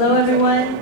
Hello, everyone.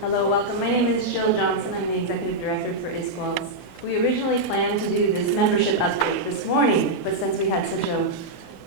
Hello, welcome. My name is Jill Johnson. I'm the Executive Director for ISQOLS. We originally planned to do this membership update this morning, but since we had such a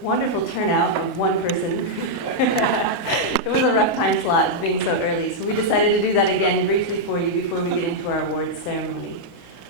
wonderful turnout of one person, it was a rough time slot being so early, so we decided to do that again briefly for you before we get into our awards ceremony.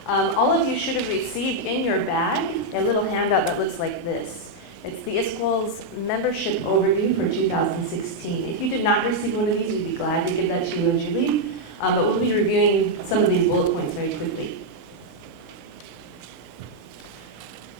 All of you should have received in your bag a little handout that looks like this. It's the ISQOLS membership overview for 2016. If you did not receive one of these, we'd be glad to give that to you as you leave, but we'll be reviewing some of these bullet points very quickly.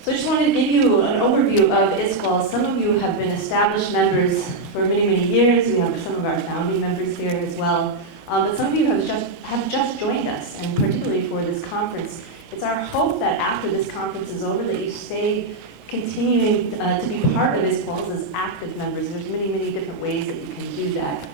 So I just wanted to give you an overview of ISQOLS. Some of you have been established members for many, many years. We have some of our founding members here as well. But some of you have just joined us, and particularly for this conference. It's our hope that after this conference is over that you stay continuing to be part of ISQOLS as active members. There's many, many different ways that you can do that.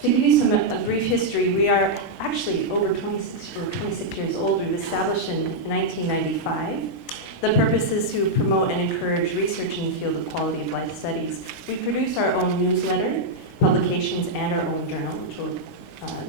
To give you a brief history, we are actually over 26 years old. We were established in 1995. The purpose is to promote and encourage research in the field of quality of life studies. We produce our own newsletter, publications, and our own journal, which we'll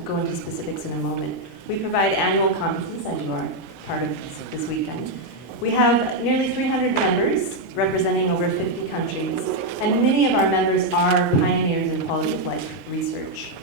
go into specifics in a moment. We provide annual conferences, as you are part of this weekend. We have nearly 300 members representing over 50 countries, and many of our members are pioneers in quality of life research.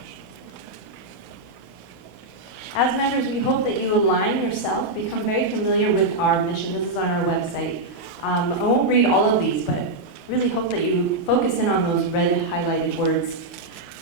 As members, we hope that you align yourself, become very familiar with our mission. This is on our website. I won't read all of these, but really hope that you focus in on those red highlighted words.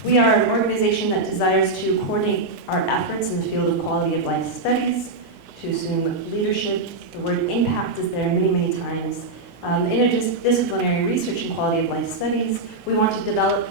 We are an organization that desires to coordinate our efforts in the field of quality of life studies, to assume leadership. The word impact is there many, many times. Interdisciplinary research in quality of life studies. We want to develop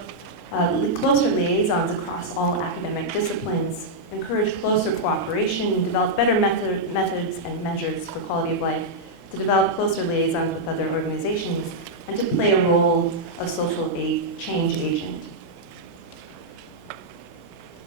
closer liaisons across all academic disciplines, encourage closer cooperation, develop better methods and measures for quality of life, to develop closer liaisons with other organizations, and to play a role of social change agent.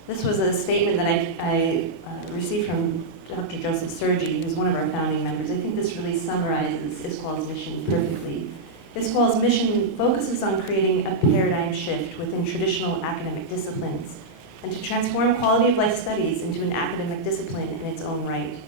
This was a statement that I received from Dr. Joseph Sirgy, who's one of our founding members. I think this really summarizes ISQOLS' mission perfectly. ISQOLS' mission focuses on creating a paradigm shift within traditional academic disciplines and to transform quality of life studies into an academic discipline in its own right.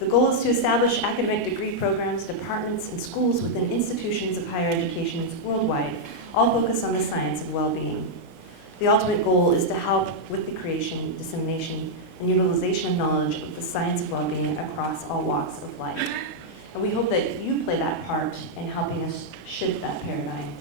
The goal is to establish academic degree programs, departments, and schools within institutions of higher education worldwide, all focused on the science of well-being. The ultimate goal is to help with the creation, dissemination, and utilization of knowledge of the science of well-being across all walks of life. And we hope that you play that part in helping us shift that paradigm.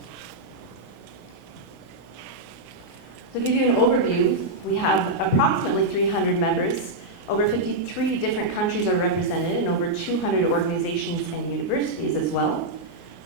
To give you an overview, we have approximately 300 members. Over 53 different countries are represented, and over 200 organizations and universities as well.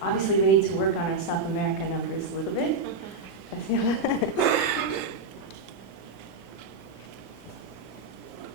Obviously, we need to work on our South America numbers a little bit.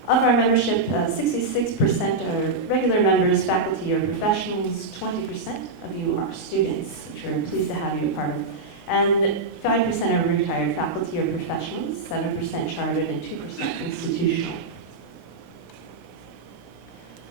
Of our membership, 66% are regular members, faculty, or professionals. 20% of you are students, which we're pleased to have you a part of. And 5% are retired faculty or professionals, 7% chartered, and 2% institutional.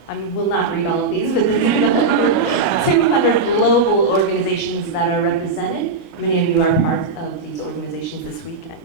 I will not read all of these, but this is 200 global organizations that are represented. Many of you are part of these organizations this weekend.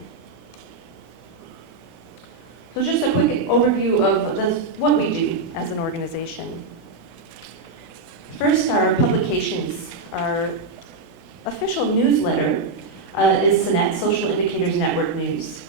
So just a quick overview of what we do as an organization. First, our publications. Our official newsletter is SINET, Social Indicators Network News.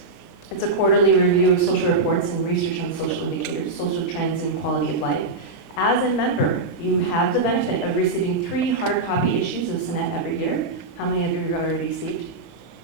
It's a quarterly review of social reports and research on social indicators, social trends, and quality of life. As a member, you have the benefit of receiving 3 hard copy issues of SINET every year. How many of you have already received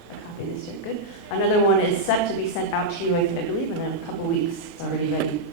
a copy this year? Good. Another one is set to be sent out to you, I believe, in a couple weeks. It's already ready.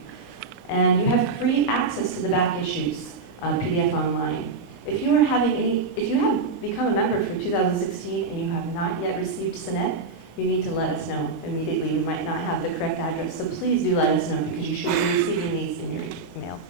And you have free access to the back issues, PDF online. If you have become a member for 2016 and you have not yet received SINET, you need to let us know immediately. We might not have the correct address, so please do let us know because you should be receiving these in your email.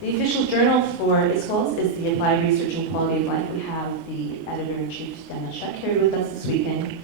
The official journal for ISQOLS is the Applied Research and Quality of Life. We have the editor-in-chief, Dennis Shuck, here with us this weekend.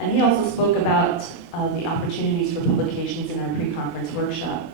And he also spoke about the opportunities for publications in our pre-conference workshop.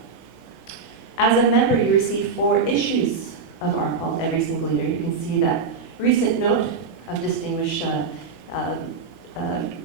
As a member, you receive 4 issues of ISQOLS every single year. You can see that recent note of distinguished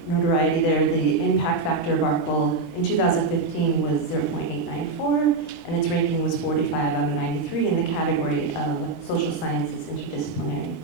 notoriety there, the impact factor of ISQOL in 2015 was 0.894, and its ranking was 45 out of 93 in the category of social sciences interdisciplinary.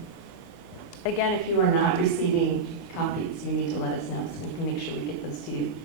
Again, if you are not receiving copies, you need to let us know so we can make sure we get those to you.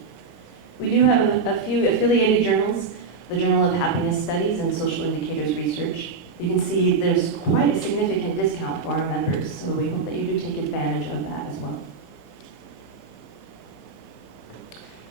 We do have a few affiliated journals, the Journal of Happiness Studies and Social Indicators Research. You can see there's quite a significant discount for our members, so we hope that you do take advantage of that as well.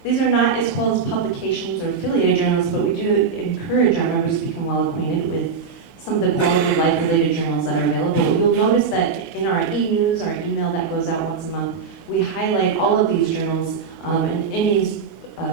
These are not ISQOLS publications or affiliated journals, but we do encourage our members to become well acquainted with some of the quality of life related journals that are available. You'll notice that in our e-news, our email that goes out once a month, we highlight all of these journals and any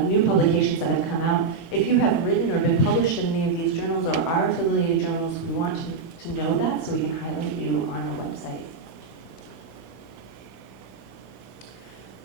new publications that have come out. If you have written or been published in any of these journals or our affiliated journals, we want to know that so we can highlight you on our website.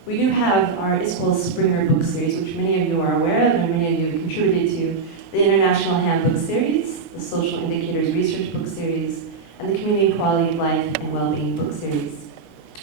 We do have our ISQOLS Springer book series, which many of you are aware of and many of you have contributed to, the International Handbook Series, the Social Indicators Research book series, and the Community Quality of Life and Wellbeing book series.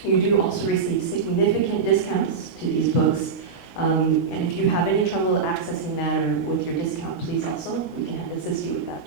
You do also receive significant discounts to these books. And if you have any trouble accessing that or with your discount, please also, we can assist you with that.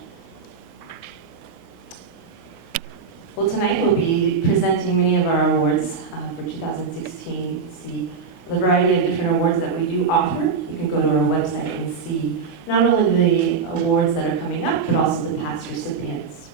Well, tonight we'll be presenting many of our awards for 2016. See the variety of different awards that we do offer. You can go to our website and see not only the awards that are coming up, but also the past recipients.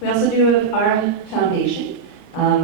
We also do have our foundation,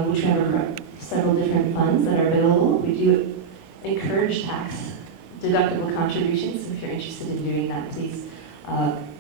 which we have several different funds that are available. We do encourage tax deductible contributions. So if you're interested in doing that, please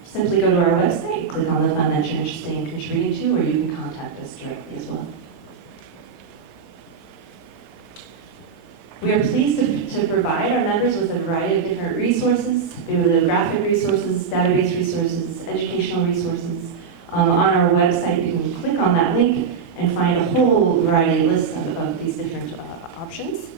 simply go to our website, click on the fund that you're interested in contributing to, or you can contact us directly as well. We are pleased to provide our members with a variety of different resources, bibliographic resources, database resources, educational resources. On our website, you can click on that link and find a whole variety of lists of these different options.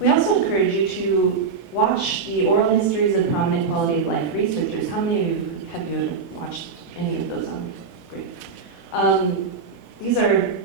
We also encourage you to watch the oral histories of prominent quality of life researchers. How many of you have watched any of those on? Great. These are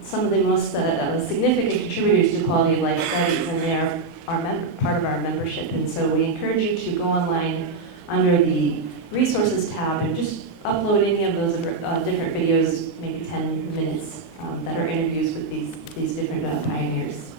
some of the most significant contributors to quality of life studies, and they are part of our membership. And so we encourage you to go online under the resources tab and just upload any of those different videos, maybe 10 minutes, that are interviews with these different pioneers.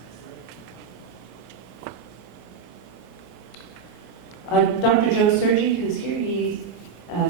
Dr. Joe Sirgy, who's here, he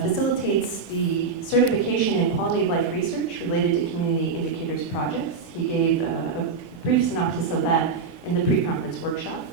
facilitates the certification in quality of life research related to community indicators projects. He gave a brief synopsis of that in the pre-conference workshop.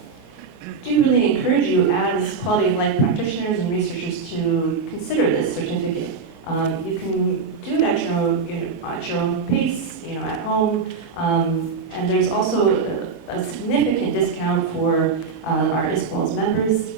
I do really encourage you as quality of life practitioners and researchers to consider this certificate. You can do it at your own pace, at home, and there's also a significant discount for our ISQOLS members.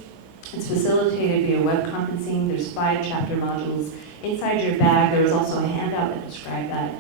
It's facilitated via web conferencing. There's 5 chapter modules inside your bag. There is also a handout that describes that.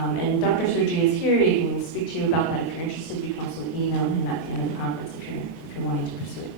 And Dr. Sirgy is here. He can speak to you about that if you're interested. You can also email him at the end of the conference if you're wanting to pursue it.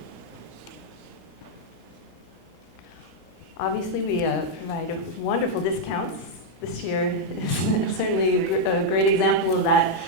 Obviously, we provide wonderful discounts. This year is certainly a great example of that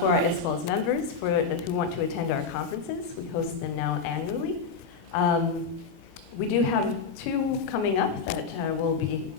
for our ISQOLS members who want to attend our conferences. We host them now annually. We do have 2 coming up that we'll be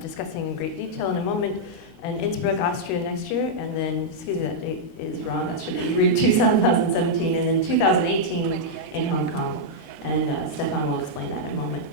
discussing in great detail in a moment. In Innsbruck, Austria next year, and then, excuse me, that date is wrong, that should be 2017, and then 2018 in Hong Kong. And Stefan will explain that in a moment.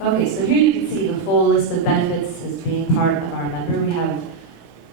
Okay, so here you can see the full list of benefits as being part of our member. We have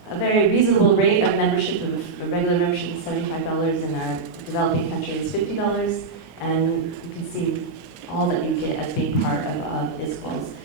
a very reasonable rate of membership. A regular membership is $75, and our developing country is $50. And you can see all that you get as being part of ISQOLS.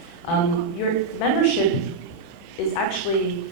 Your membership is actually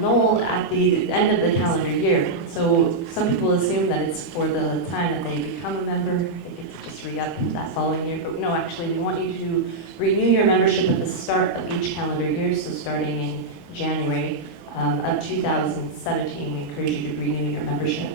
null at the end of the calendar year. So some people assume that it's for the time that they become a member. They get to just re-up that following year. But no, actually, we want you to renew your membership at the start of each calendar year. So starting in January of 2017, we encourage you to renew your membership.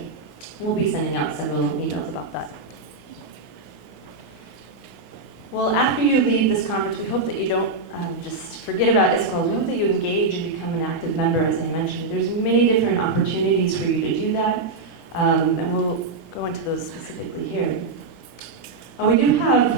We'll be sending out several emails about that. Well, after you leave this conference, we hope that you don't just forget about ISQOLS. We hope that you engage and become an active member, as I mentioned. There's many different opportunities for you to do that, and we'll go into those specifically here. We do have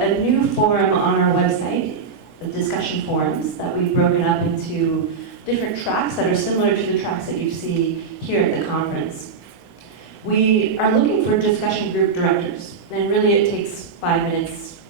a new forum on our website, the discussion forums, that we've broken up into different tracks that are similar to the tracks that you see here at the conference. We are looking for discussion group directors, and really it takes 5 minutes,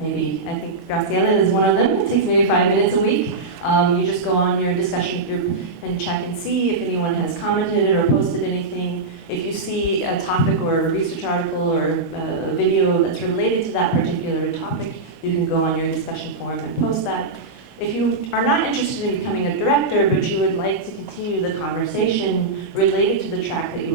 maybe. I think Graciela is one of them. It takes maybe 5 minutes a week. You just go on your discussion group and check and see if anyone has commented or posted anything. If you see a topic or a research article or a video that's related to that particular topic, you can go on your discussion forum and post that. If you are not interested in becoming a director, but you would like to continue the conversation related to the track that you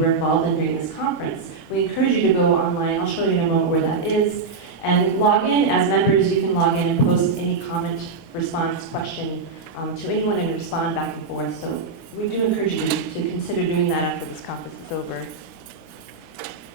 were involved in during this conference, we encourage you to go online. I'll show you in a moment where that is. And log in. As members, you can log in and post any comment, response, question to anyone and respond back and forth. So we do encourage you to consider doing that after this conference is over.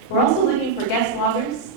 We're also looking for guest bloggers.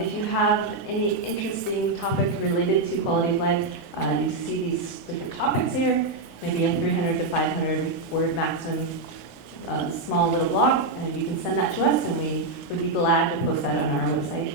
If you have any interesting topic related to quality of life, you see these different topics here, maybe a 300 to 500 word maximum, small little blog, and you can send that to us, and we would be glad to post that on our website.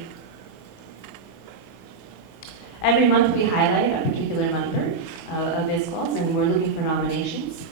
Every month we highlight a particular member of ISQOLS, and we're looking for nominations.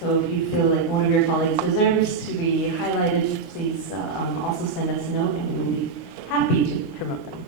So if you feel like one of your colleagues deserves to be highlighted, please also send us a note, and we will be happy to promote them.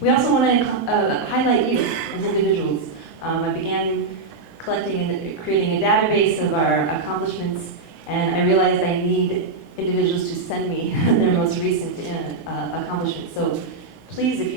We also want to highlight you as individuals. I began collecting and creating a database of our accomplishments, and I realized I need individuals to send me their most recent accomplishments. So please, if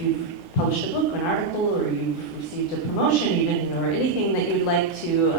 you've published a book or an article, or you've received a promotion even, or anything that you'd like to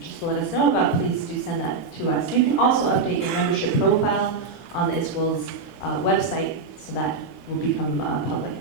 just let us know about, please do send that to us. You can also update your membership profile on the ISQOLS website, so that will become public.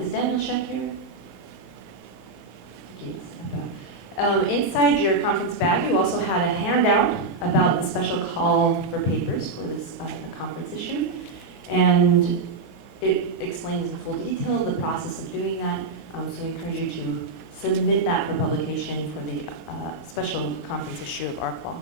Is Daniel Sheck here? Inside your conference bag, you also had a handout about the special call for papers for this conference issue. And it explains in full detail the process of doing that. So we encourage you to submit that for publication for the special conference issue of ISQOLS.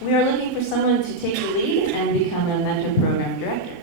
We are looking for someone to take the lead and become a mentor program director.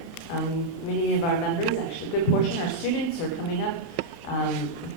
Many of our members, actually a good portion, are students are coming up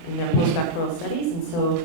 in their postdoctoral studies, and so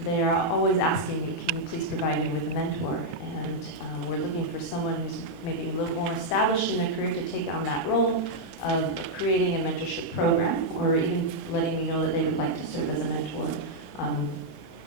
they are always asking me, can you please provide me with a mentor? And we're looking for someone who's maybe a little more established in their career to take on that role of creating a mentorship program, or even letting me know that they would like to serve as a mentor.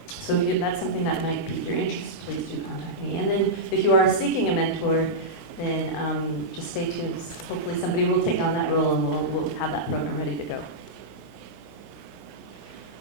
So if that's something that might pique your interest, please do contact me. And then if you are seeking a mentor, then just stay tuned. Hopefully somebody will take on that role, and we'll have that program ready to go.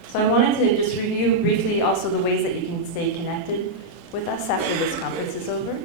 So I wanted to just review briefly also the ways that you can stay connected with us after this conference is over.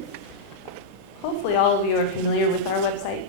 Hopefully all of you are familiar with our website,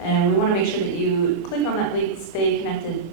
and we want to make sure that you click on that link, stay connected,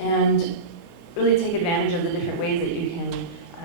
and really take advantage of the different ways that you can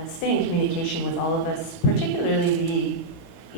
stay in communication with all of us, particularly the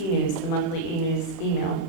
e-news, the monthly e-news email.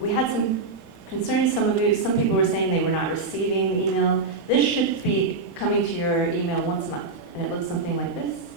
We had some concerns. Some people were saying they were not receiving email. This should be coming to your email once a month, and it looks something like this.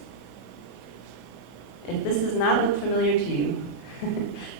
If this does not look familiar to you,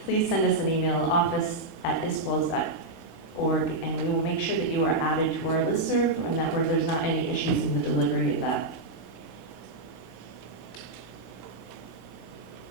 please send us an email, office@isqols.org, and we will make sure that you are added to our listserv, and that there's not any issues in the delivery of that.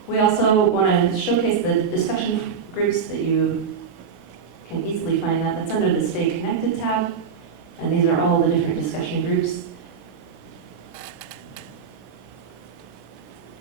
We also want to showcase the discussion groups that you can easily find that. That's under the Stay Connected tab, and these are all the different discussion groups.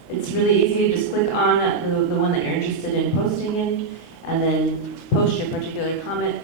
It's really easy to just click on the one that you're interested in posting in, and then post your particular comment.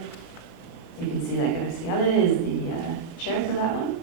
You can see that Graciela is the chair for that one.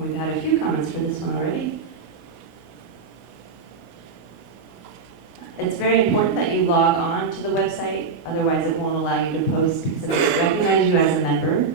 We've had a few comments for this one already. It's very important that you log on to the website, otherwise it won't allow you to post because it will recognize you as a member.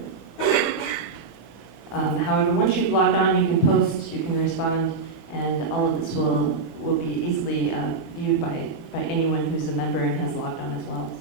However, once you've logged on, you can post, you can respond, and all of this will will be easily viewed by anyone who's a member and has logged on as well.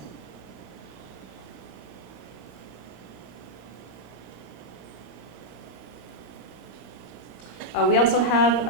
We also have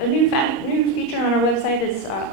a new feature on our website.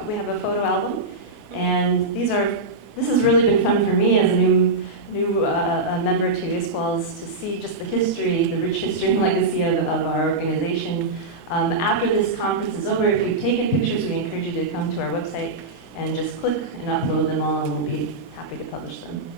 We have a photo album, and this has really been fun for me as a new member to ISQOLS to see just the history, the rich history and legacy of our organization. After this conference is over, if you've taken pictures, we encourage you to come to our website and just click and upload them all, and we'll be happy to publish them.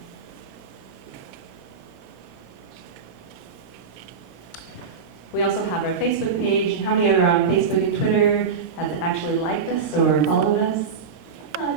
We also have our Facebook page. How many are on Facebook and Twitter have actually liked us or followed us?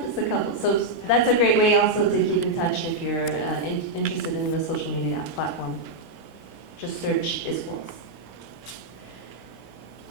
Just a couple. So that's a great way also to keep in touch if you're interested in the social media platform. Just search ISQOLS.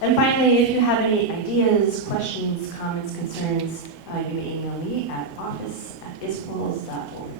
And finally, if you have any ideas, questions, comments, concerns, you may email me at office@isqols.org.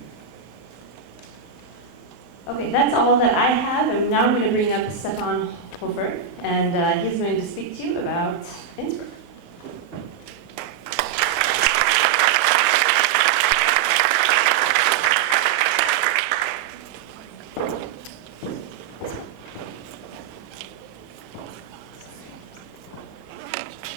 Okay, that's all that I have, and now I'm going to bring up Stefan Hofer, and he's going to speak to you about Innsbruck.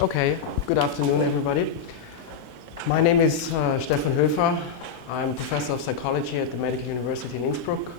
Okay, good afternoon everybody. My name is Stefan Hofer. I'm professor of psychology at the Medical University in Innsbruck,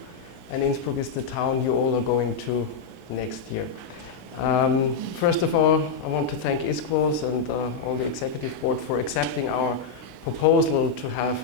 and Innsbruck is the town you all are going to next year. First of all, I want to thank ISQOLS and all the executive board for accepting our proposal to have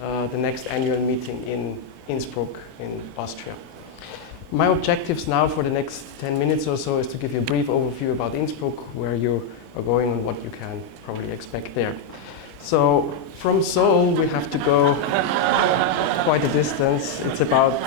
the next annual meeting in Innsbruck in Austria. My objectives now for the next 10 minutes or so is to give you a brief overview about Innsbruck, where you are going and what you can probably expect there. So from Seoul we have to go quite a distance. It's about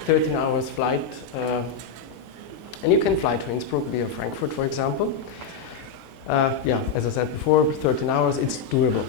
13 hours flight, and you can fly to Innsbruck via Frankfurt, for example. Yeah, as I said before, 13 hours, it's doable.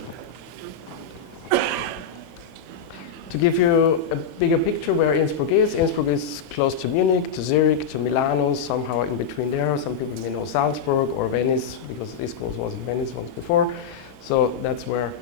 To give you a bigger picture where Innsbruck is close to Munich, to Zurich, to Milano, somehow in between there. Some people may know Salzburg or Venice, because ISQOLS was in Venice once before. So that's where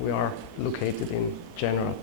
we are located in general.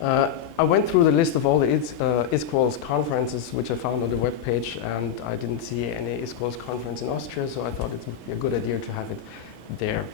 I went through the list of all the ISQOLS conferences which I found on the webpage, and I didn't see any ISQOLS conference in Austria, so I thought it would be a good idea to have it there.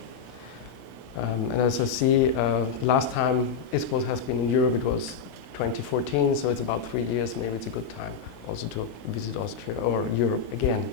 And as I see, last time ISQOLS has been in Europe, it was 2014, so it's about 3 years. Maybe it's a good time also to visit Austria or Europe again.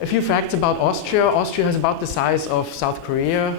A few facts about Austria. Austria is about the size of South Korea.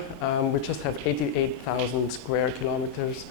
We just have 88,000 square kilometers,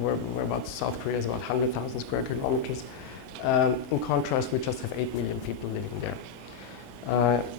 where about South Korea is about 100,000 square kilometers. In contrast, we just have 8 million people living there.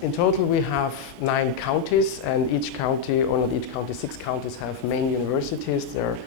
In total, we have 9 counties, and each county, or not each county, 6 counties have main universities. There,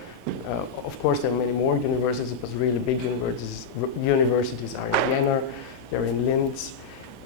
of course, there are many more universities, but really big universities are in Vienna, they're in Linz,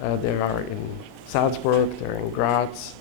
there are in Salzburg, they're in Graz,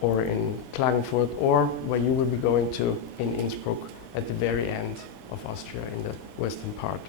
or in Klagenfurt, or where you will be going to in Innsbruck at the very end of Austria, in the western part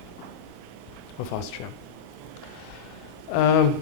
of Austria.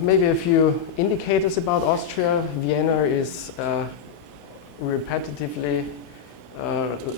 Maybe a few indicators about Austria. Vienna is repetitively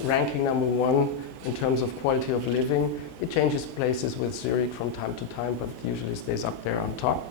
ranking #1 in terms of quality of living. It changes places with Zurich from time to time, but usually stays up there on top.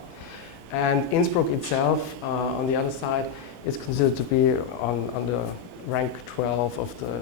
And Innsbruck itself, on the other side, is considered to be on the rank 12 of the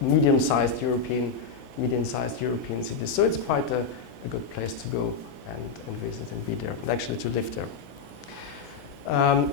medium-sized European cities. So it's quite a good place to go and visit and be there, and actually to live there.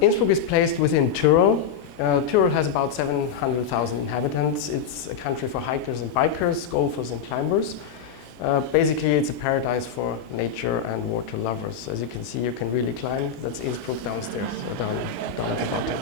Innsbruck is placed within Tyrol. Tyrol has about 700,000 inhabitants. It's a country for hikers and bikers, golfers and climbers. Basically, it's a paradise for nature and water lovers. As you can see, you can really climb. That's Innsbruck downstairs, or down at the bottom.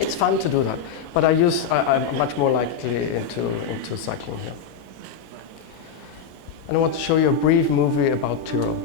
It's fun to do that, but I'm much more likely into cycling here. And I want to show you a brief movie about Tyrol.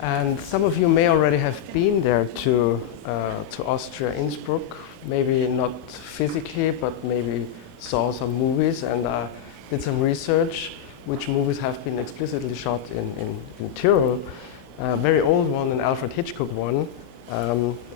And some of you may already have been there to Austria, Innsbruck, maybe not physically, but maybe saw some movies and did some research which movies have been explicitly shot in Tyrol. A very old one, an Alfred Hitchcock one.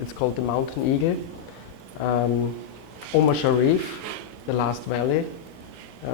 It's called The Mountain Eagle. Omar Sharif, The Last Valley.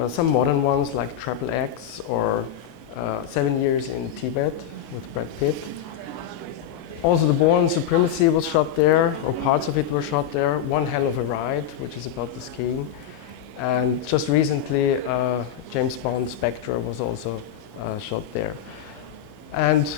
Some modern ones like Triple X or 7 Years in Tibet with Brad Pitt. Also The Bourne Supremacy was shot there, or parts of it were shot there. One Hell of a Ride, which is about the skiing. And just recently, James Bond Spectre was also shot there. And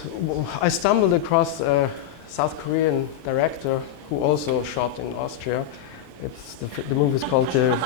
I stumbled across a South Korean director who also shot in Austria. The movie is called The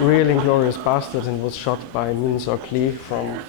Real Inglorious Bastards and was shot by Moon Seok Lee from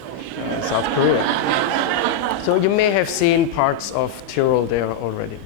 South Korea. So you may have seen parts of Tyrol there already.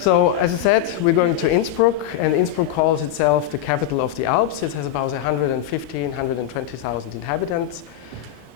So as I said, we're going to Innsbruck, and Innsbruck calls itself the capital of the Alps. It has about 120,000 inhabitants.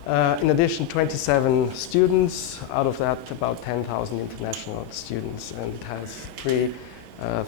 In addition, 27 students, out of that about 10,000 international students, and it has three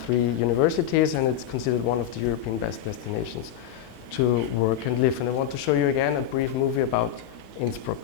universities, and it's considered one of the European best destinations to work and live. And I want to show you again a brief movie about Innsbruck.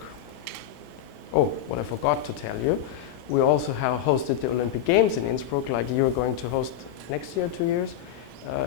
Oh, what I forgot to tell you, we also have hosted the Olympic Games in Innsbruck, like you're going to host next year, 2 years,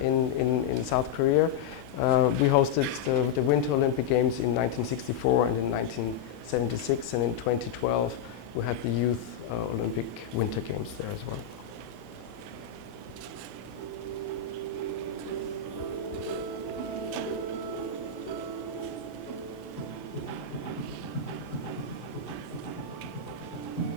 in South Korea. We hosted the Winter Olympic Games in 1964 and in 1976, and in 2012 we had the Youth Olympic Winter Games there as well.